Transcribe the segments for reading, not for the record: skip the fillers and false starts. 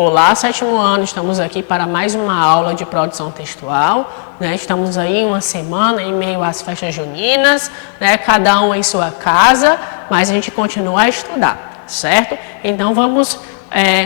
Olá, sétimo ano, estamos aqui para mais uma aula de produção textual, né? Estamos aí uma semana em meio às festas juninas, né? Cada um em sua casa, mas a gente continua a estudar, certo? Então vamos,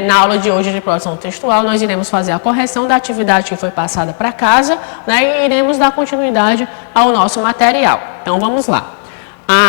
na aula de hoje de produção textual, nós iremos fazer a correção da atividade que foi passada para casa, né? E iremos dar continuidade ao nosso material. Então vamos lá.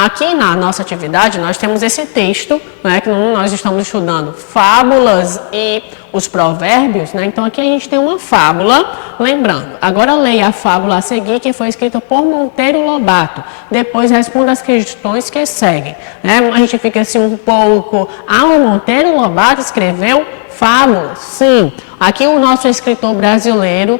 Aqui na nossa atividade nós temos esse texto, né, que nós estamos estudando fábulas e os provérbios, né? Então aqui a gente tem uma fábula, lembrando, agora leia a fábula a seguir que foi escrita por Monteiro Lobato, depois responda as questões que seguem, né? A gente fica assim um pouco, o Monteiro Lobato escreveu fábulas? Sim. Aqui o nosso escritor brasileiro,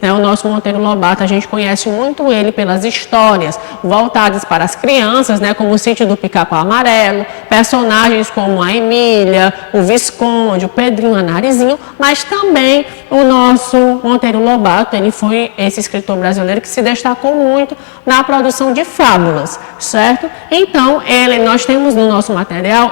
né, o nosso Monteiro Lobato, a gente conhece muito ele pelas histórias voltadas para as crianças, né, como o Sítio do Pica-Pau Amarelo, personagens como a Emília, o Visconde, o Pedrinho, a Narizinho, mas também o nosso Monteiro Lobato, ele foi esse escritor brasileiro que se destacou muito na produção de fábulas, certo? Então, nós temos no nosso material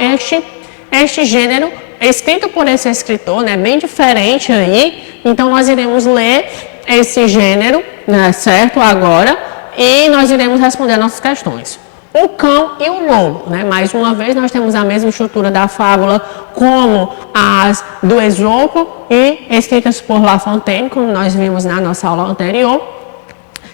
este gênero escrito por esse escritor, né, bem diferente aí. Então nós iremos ler esse gênero, né, certo, agora, e nós iremos responder nossas questões. O cão e o lobo, né? Mais uma vez nós temos a mesma estrutura da fábula como as do Esopo e escritas por La Fontaine, como nós vimos na nossa aula anterior,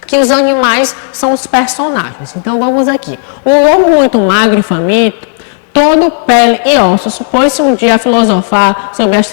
que os animais são os personagens. Então vamos aqui. Um lobo muito magro e faminto, todo pele e ossos, pôs-se um dia a filosofar sobre as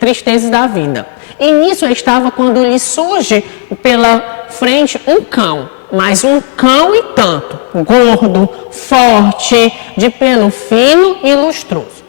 tristezas da vida. E nisso estava quando lhe surge pela frente um cão, mas um cão e tanto, gordo, forte, de pelo fino e lustroso.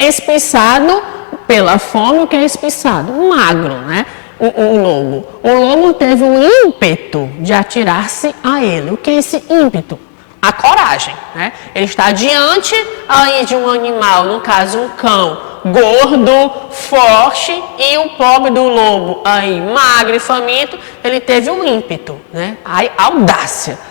Espiçado pela fome, o que é espiçado? Magro, né? O lobo. O lobo teve o ímpeto de atirar-se a ele. O que é esse ímpeto? A coragem, né? Ele está diante aí de um animal, no caso um cão, gordo, forte, e o pobre do lobo aí, magro e faminto, ele teve o ímpeto, né? A audácia,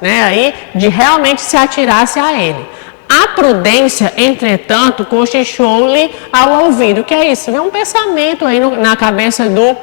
né? Aí de realmente se atirar-se a ele. A prudência, entretanto, cochichou-lhe ao ouvido. O que é isso? É um pensamento aí na cabeça do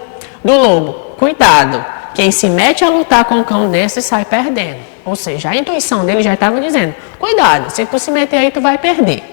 lobo. Cuidado, quem se mete a lutar com um cão desse sai perdendo. Ou seja, a intuição dele já estava dizendo, cuidado, se tu se meter aí, tu vai perder.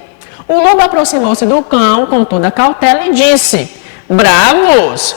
O lobo aproximou-se do cão com toda a cautela e disse, bravos,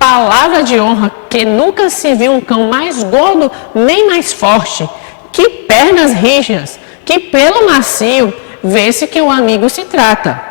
palavra de honra, que nunca se viu um cão mais gordo nem mais forte, que pernas rijas, que pelo macio, vê-se que o amigo se trata.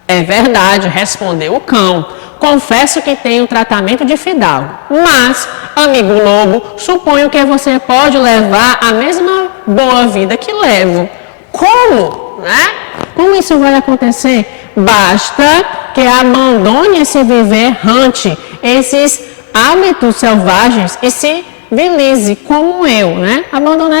É verdade, respondeu o cão. Confesso que tenho tratamento de fidalgo, mas, amigo lobo, suponho que você pode levar a mesma boa vida que levo. Como? Né? Como isso vai acontecer? Basta que abandone esse viver errante, esses hábitos selvagens e se civilize como eu, né? Abandonar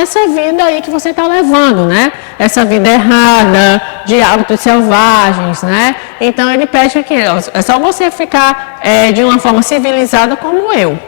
essa vida aí que você está levando, né? Essa vida errada, de hábitos selvagens, né? Então ele pede aqui, é só você ficar de uma forma civilizada como eu.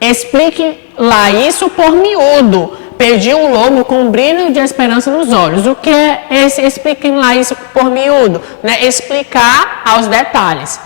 Explique lá isso por miúdo, pediu o lobo com um brilho de esperança nos olhos. O que é esse explique lá isso por miúdo? Né? Explicar aos detalhes.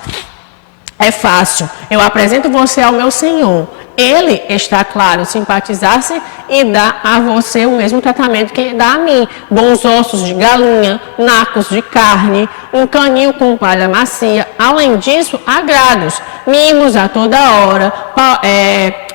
É fácil, eu apresento você ao meu senhor. Ele está, claro, simpatizar-se e dá a você o mesmo tratamento que dá a mim. Bons ossos de galinha, nacos de carne, um canil com palha macia. Além disso, agrados, mimos a toda hora,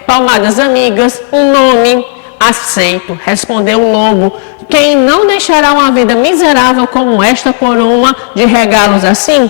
palmadas amigas, um nome. Aceito, respondeu o lobo. Quem não deixará uma vida miserável como esta por uma de regalos assim?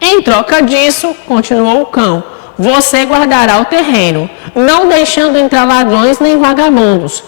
Em troca disso, continuou o cão, você guardará o terreno, não deixando entrar ladrões nem vagabundos.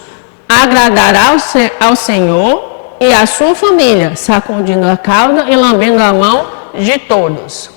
Agradará ao Senhor e à sua família, sacudindo a cauda e lambendo a mão de todos.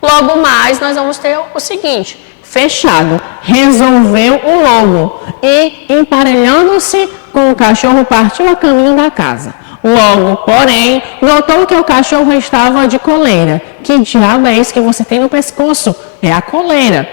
Logo mais, nós vamos ter o seguinte, fechado, resolveu o lobo e, emparelhando-se com o cachorro, partiu a caminho da casa. Logo, porém, notou que o cachorro estava de coleira. Que diabo é isso que você tem no pescoço? É a coleira.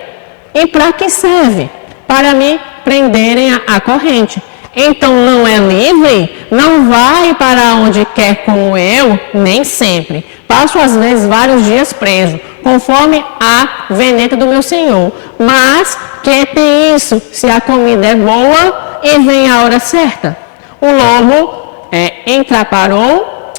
E para que serve? Para me prenderem a corrente. Então não é livre? Não vai para onde quer como eu? Nem sempre. Passo às vezes vários dias preso, conforme a veneta do meu senhor. Mas que tem isso, se a comida é boa e vem a hora certa? O lobo entraparou,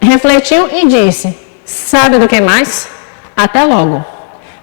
refletiu e disse: sabe do que mais? Até logo.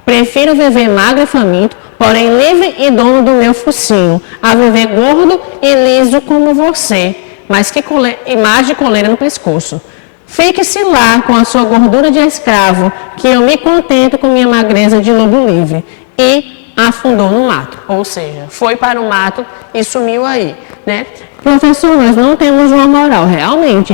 Prefiro viver magro e faminto, porém livre e dono do meu focinho, a viver gordo e liso como você, mas que imagem de coleira no pescoço. Fique-se lá com a sua gordura de escravo, que eu me contento com minha magreza de lobo livre. E afundou no mato, ou seja, foi para o mato e sumiu aí, né? Professor, nós não temos uma moral. Realmente,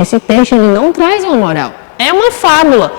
esse texto ele não traz uma moral. É uma fábula,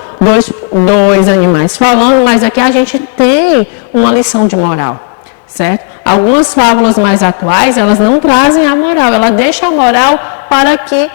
dois animais falando, mas aqui a gente tem uma lição de moral, certo? Algumas fábulas mais atuais, elas não trazem a moral, ela deixa a moral para que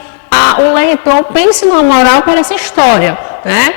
o leitor pense numa moral para essa história, né?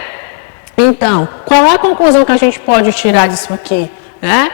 Então, qual é a conclusão que a gente pode tirar disso aqui? Né?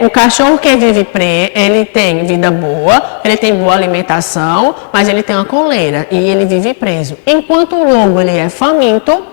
O cachorro que vive preso, ele tem vida boa, ele tem boa alimentação, mas ele tem uma coleira e ele vive preso. Enquanto o lobo ele é faminto,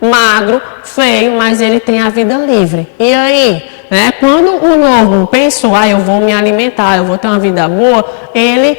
magro, feio, mas ele tem a vida livre. E aí, né, quando o lobo pensou, eu vou me alimentar, eu vou ter uma vida boa, ele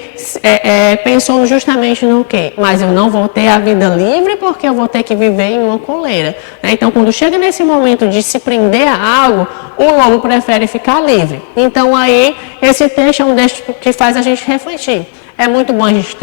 pensou justamente no quê? Mas eu não vou ter a vida livre porque eu vou ter que viver em uma coleira. Né? Então, quando chega nesse momento de se prender a algo, o lobo prefere ficar livre. Então, aí, esse texto é um texto que faz a gente refletir. É muito bom a gente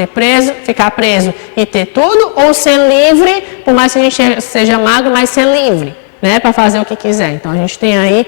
ficar preso e ter tudo, ou ser livre, por mais que a gente seja magro, mas ser livre, né, para fazer o que quiser. Então, a gente tem aí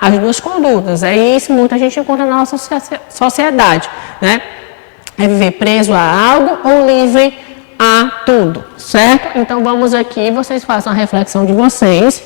as duas condutas. É isso muita gente encontra na nossa sociedade, né? É viver preso a algo ou livre a tudo, certo? Então, vamos aqui, vocês façam a reflexão de vocês,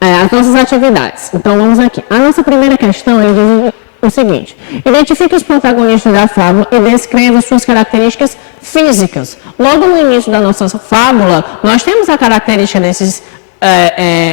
as nossas atividades. Então, vamos aqui. A nossa primeira questão, ele diz o seguinte: identifique os protagonistas da fábula e descreva suas características físicas. Logo no início da nossa fábula, nós temos a característica desses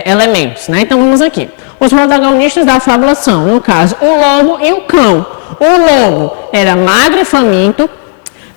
elementos, né? Então vamos aqui. Os protagonistas da fábula são, no caso, o lobo e o cão. O lobo era magro e faminto,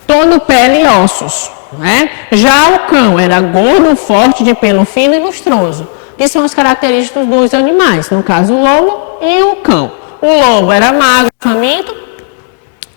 todo pele e ossos, né? Já o cão era gordo, forte, de pelo fino e lustroso. Que são as características dos dois animais, no caso, o lobo e o cão. O lobo era magro, faminto,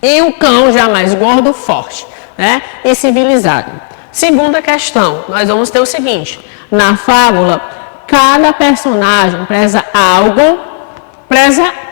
e o cão já mais gordo, forte, né? E civilizado. Segunda questão, nós vamos ter o seguinte: na fábula, cada personagem preza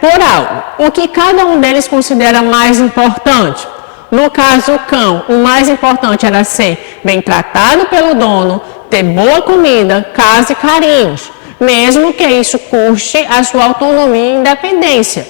por algo. O que cada um deles considera mais importante? No caso, o cão, o mais importante era ser bem tratado pelo dono, ter boa comida, casa e carinhos, mesmo que isso custe a sua autonomia e independência.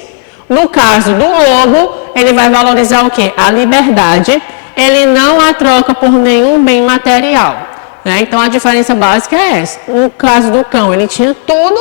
No caso do lobo, ele vai valorizar o quê? A liberdade, ele não a troca por nenhum bem material. Né? Então, a diferença básica é essa. No caso do cão, ele tinha tudo,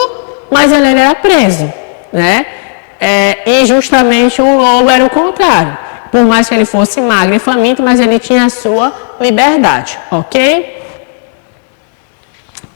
mas ele era preso. Né? E justamente o lobo era o contrário. Por mais que ele fosse magro e faminto, mas ele tinha a sua liberdade. Ok?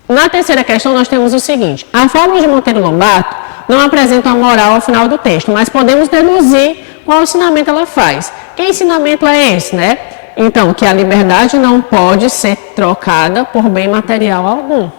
Na terceira questão, nós temos o seguinte: a fábula de Monteiro Lobato não apresenta uma moral ao final do texto, mas podemos deduzir qual ensinamento ela faz. Que ensinamento é esse, né? Então, que a liberdade não pode ser trocada por bem material algum,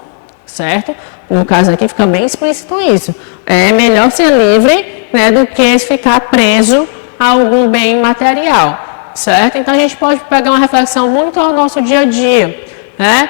certo? No caso aqui fica bem explícito isso. É melhor ser livre, né, do que ficar preso a algum bem material, certo? Então, a gente pode pegar uma reflexão muito ao nosso dia a dia, né?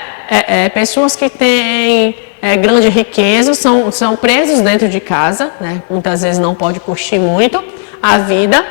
Pessoas que têm grande riqueza são presos dentro de casa, né? Muitas vezes não pode curtir muito a vida,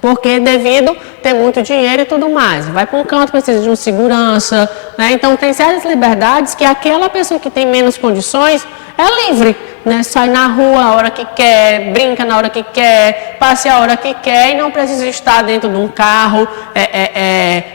porque devido ter muito dinheiro e tudo mais. Vai para um canto, precisa de uma segurança, né? Então tem certas liberdades que aquela pessoa que tem menos condições é livre, né? Sai na rua a hora que quer, brinca na hora que quer, passeia a hora que quer e não precisa estar dentro de um carro,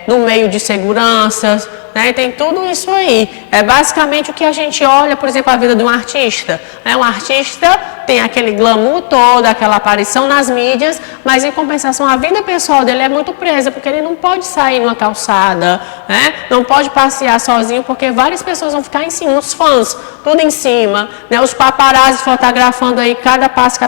no meio de seguranças, né? Tem tudo isso aí. É basicamente o que a gente olha, por exemplo, a vida de um artista. Um artista tem aquele glamour todo, aquela aparição nas mídias, mas em compensação a vida pessoal dele é muito presa, porque ele não pode sair numa calçada, né? Não pode passear sozinho, porque várias pessoas vão ficar em cima, os fãs, tudo em cima, né? Os paparazzi paparazzi fotografando aí cada passo que a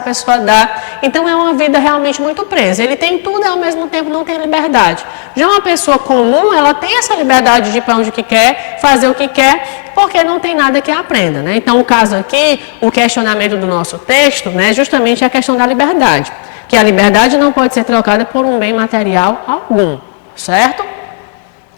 pessoa dá. Então é uma vida realmente muito presa. Ele tem tudo e ao mesmo tempo não tem liberdade. Já uma pessoa comum, ela tem essa liberdade de ir para onde que quer, fazer o que quer, porque não tem nada que aprenda, né? Então, o caso aqui, o questionamento do nosso texto, né, justamente é a questão da liberdade. Que a liberdade não pode ser trocada por um bem material algum, certo?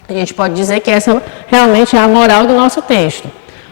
A gente pode dizer que essa realmente é a moral do nosso texto.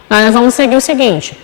Nós vamos seguir o seguinte.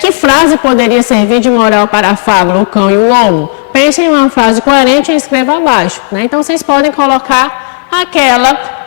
Que frase poderia servir de moral para a fábula, o cão e o lobo? Pense em uma frase coerente e escreva abaixo, né? Então, vocês podem colocar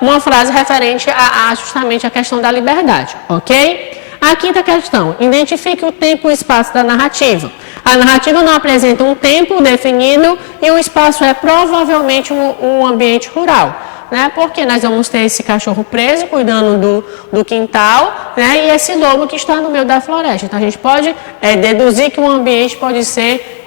uma frase referente a justamente a questão da liberdade, ok? A quinta questão, identifique o tempo e o espaço da narrativa. A narrativa não apresenta um tempo definido e o espaço é provavelmente um ambiente rural, né? Porque nós vamos ter esse cachorro preso cuidando do quintal, né? E esse lobo que está no meio da floresta. Então a gente pode deduzir que o ambiente pode ser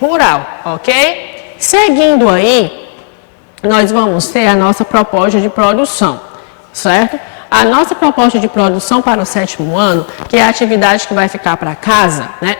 rural, ok? Seguindo aí, nós vamos ter a nossa proposta de produção, certo? A nossa proposta de produção para o 7º ano, que é a atividade que vai ficar para casa, né?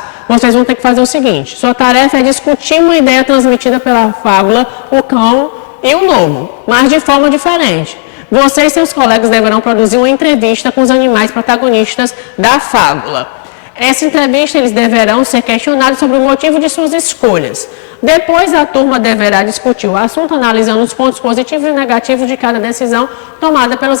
Vocês vão ter que fazer o seguinte: sua tarefa é discutir uma ideia transmitida pela fábula O Cão e o Lobo, mas de forma diferente. Você e seus colegas deverão produzir uma entrevista com os animais protagonistas da fábula. Essa entrevista, eles deverão ser questionados sobre o motivo de suas escolhas. Depois, a turma deverá discutir o assunto, analisando os pontos positivos e negativos de cada decisão tomada pelos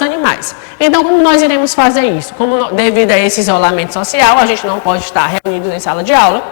animais. Então, como nós iremos fazer isso? Devido a esse isolamento social, a gente não pode estar reunidos em sala de aula.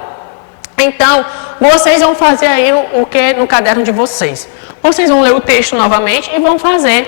Então, vocês vão fazer aí o que no caderno de vocês? Vocês vão ler o texto novamente e vão fazer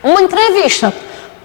uma entrevista.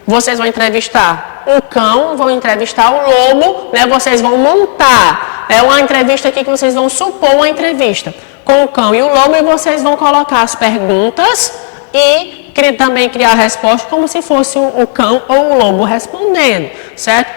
Vocês vão entrevistar o cão, vão entrevistar o lobo, né? Vocês vão montar uma entrevista aqui que vocês vão supor uma entrevista com o cão e o lobo e vocês vão colocar as perguntas e também criar a resposta como se fosse o cão ou o lobo respondendo, certo?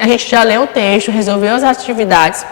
A gente já leu o texto, resolveu as atividades.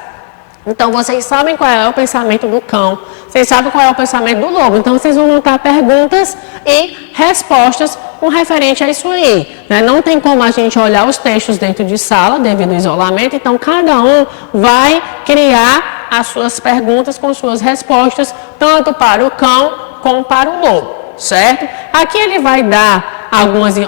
Então, vocês sabem qual é o pensamento do cão, vocês sabem qual é o pensamento do lobo. Então, vocês vão montar perguntas e respostas com referente a isso aí, né? Não tem como a gente olhar os textos dentro de sala, devido ao isolamento. Então, cada um vai criar as suas perguntas com suas respostas, tanto para o cão como para o lobo, certo? Aqui ele vai dar algumas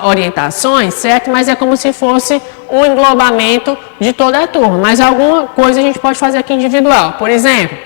orientações, certo? Mas é como se fosse um englobamento de toda a turma. Mas alguma coisa a gente pode fazer aqui individual. Por exemplo,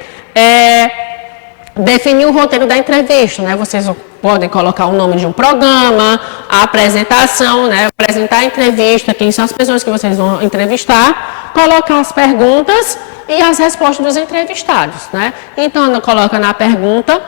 definir o roteiro da entrevista, né? Vocês podem colocar o nome de um programa, a apresentação, né? Apresentar a entrevista, quem são as pessoas que vocês vão entrevistar, colocar as perguntas e as respostas dos entrevistados, né? Então, coloca na pergunta,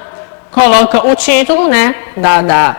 coloca o título, né? Da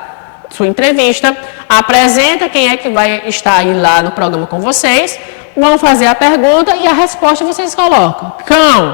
sua entrevista, apresenta quem é que vai estar aí lá no programa com vocês, vão fazer a pergunta e a resposta vocês colocam. Cão,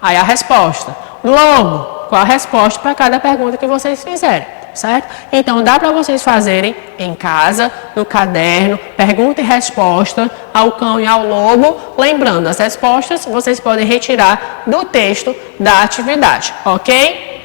aí a resposta. Lobo, qual a resposta para cada pergunta que vocês fizerem, certo? Então, dá para vocês fazerem em casa, no caderno, pergunta e resposta ao cão e ao lobo. Lembrando, as respostas vocês podem retirar do texto da atividade, ok?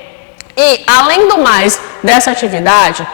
E, além do mais dessa atividade,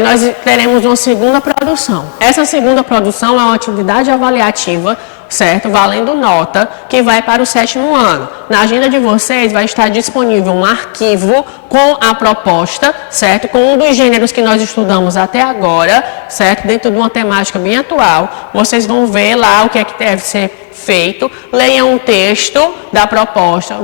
nós teremos uma segunda produção. Essa segunda produção é uma atividade avaliativa, certo? Valendo nota, que vai para o 7º ano. Na agenda de vocês vai estar disponível um arquivo com a proposta, certo? Com um dos gêneros que nós estudamos até agora, certo? Dentro de uma temática bem atual. Vocês vão ver lá o que é que deve ser feito, leiam o texto da proposta,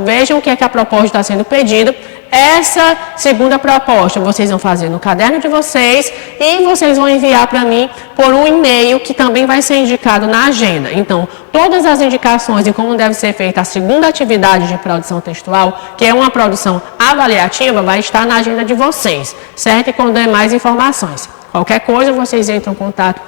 vejam o que é que a proposta está sendo pedida. Essa segunda proposta vocês vão fazer no caderno de vocês e vocês vão enviar para mim por um e-mail que também vai ser indicado na agenda. Então, todas as indicações de como deve ser feita a segunda atividade de produção textual, que é uma produção avaliativa, vai estar na agenda de vocês, certo? E com demais informações. Qualquer coisa, vocês entram em contato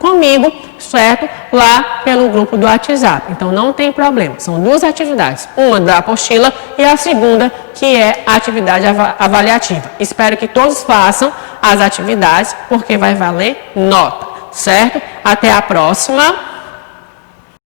comigo, certo? Lá pelo grupo do WhatsApp. Então, não tem problema. São duas atividades. Uma da apostila e a segunda, que é a atividade avaliativa. Espero que todos façam as atividades, porque vai valer nota, certo? Até a próxima.